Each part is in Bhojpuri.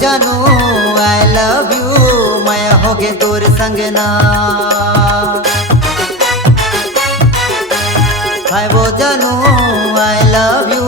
जानू आई लव यू मैं होगे तोर संगना। हाय वो जानू आई लव यू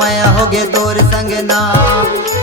मैं होगे तोर संगना।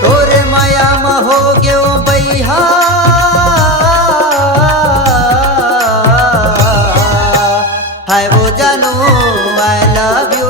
तोरे माया में होगे ओ बैहा हाय वो जानू आई लव यू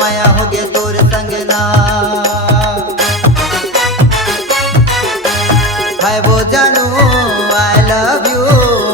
मैं होगे तोर संगना। हाय वो जानू आई लव यू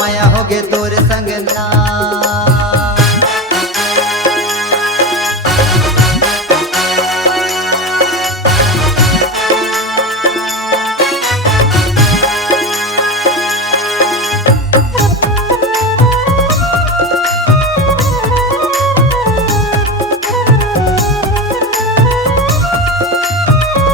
मैं होगे तोर संगना।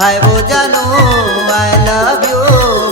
हाय वो जानू आई लव यू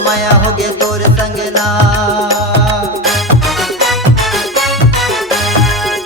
मैं होगे तोर संगना।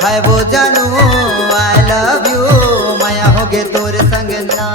हाय वो जानू आई लव यू मैं होगे तोर संगना।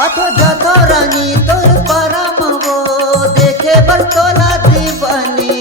अथो जथो रानी तोर परम वो देखे बर तोला दीवानी।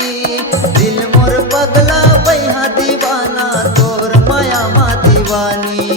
दिल मोर पगला बैहा दीवाना तोर माया मा दीवानी।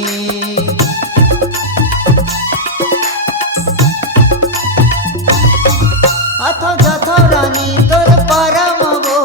अथो जथो रानी तोर परम वो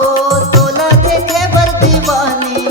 तोला देखे बर दीवानी।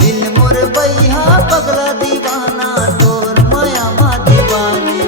दिल मोर बैहा पगला दीवाना तोर माया मा दीवानी।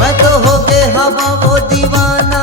मैं तो हो गए हवा वो दीवाना।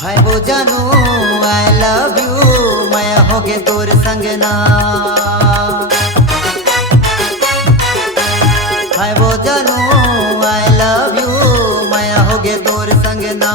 हाय वो जानू आई लव यू मैं होगे तोर संगना। हाय वो जानू आई लव यू मैं होगे तोर संगना।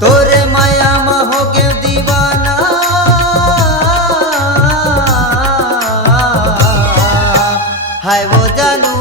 तोरे माया में होगे दीवाना। हाय वो जानू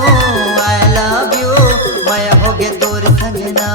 आई लव यू मैं होगे तोर संगना।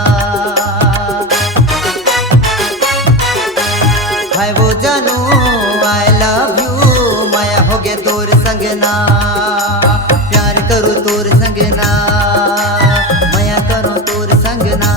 हाय वो जानू आई लव यू मैं होगे तोर संगना। प्यार करो तोर संगना मैं करो तोर संगना।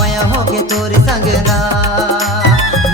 मैं होगे तोर संगना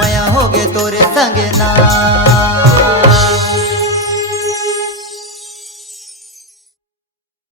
मैं होगे तोर संगना।